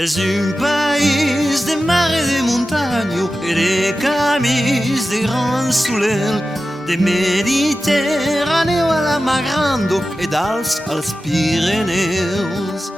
Es un país de mar et de montagne et de camins de grands soleils, de Mediterràneo a la Mar Grande et d'Alps als Pirineus.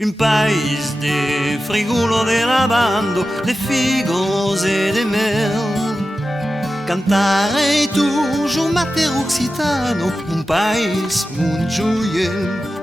Un país de frigulo de lavando, de figos et de mel. Cantarei toujours mater occitano, un país molt joiell.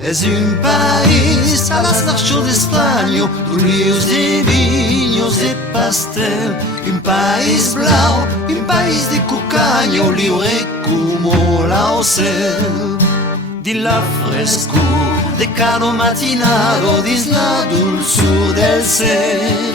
Es un país a las archos de España, d'olius, de vinyos, de pastel. Un país blau, un país de cucaño, libre como l'ocel. Di la frescor de cada matinado, dis la dulzor del ser.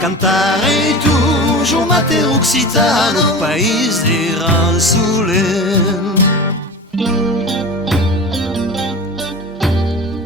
Cantarei toujours mater occitano, país de gran soleil.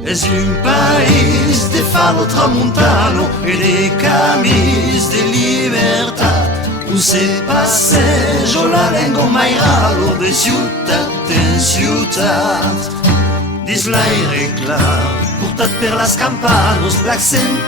Es un país de fado tramontano et de camins de libertad, où se passeja la lengua mairalo de ciutat en ciutat. Dis l'aire clar, portat per las campanos, l'accent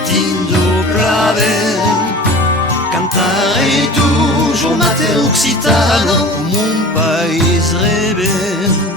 do clavel. Cantarei toujours mater occitano, como un país rebel.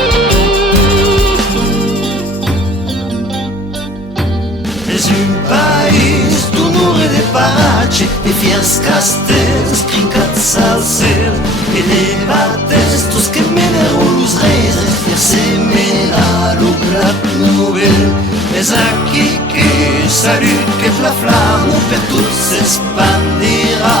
Es un país d'honor et de paratge, de fiers castells trincats al cel, e de batestos que meneron los reis per semenar lo plat nouvel. Es aquí que salut que la flama per tot s'expandirà.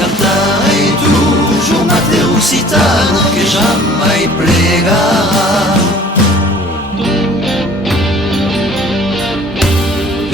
Cantarei toujours mater occitano que jamais plegarà.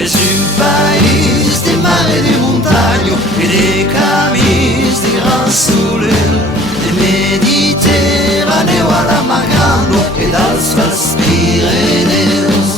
Es un país de mar et de montagne et de camins de gran soleil, de Mediterràneo a la Mar Grande et d'Alps als Pirineus.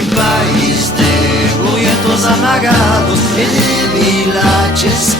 Un país de glorietos amagados et de villages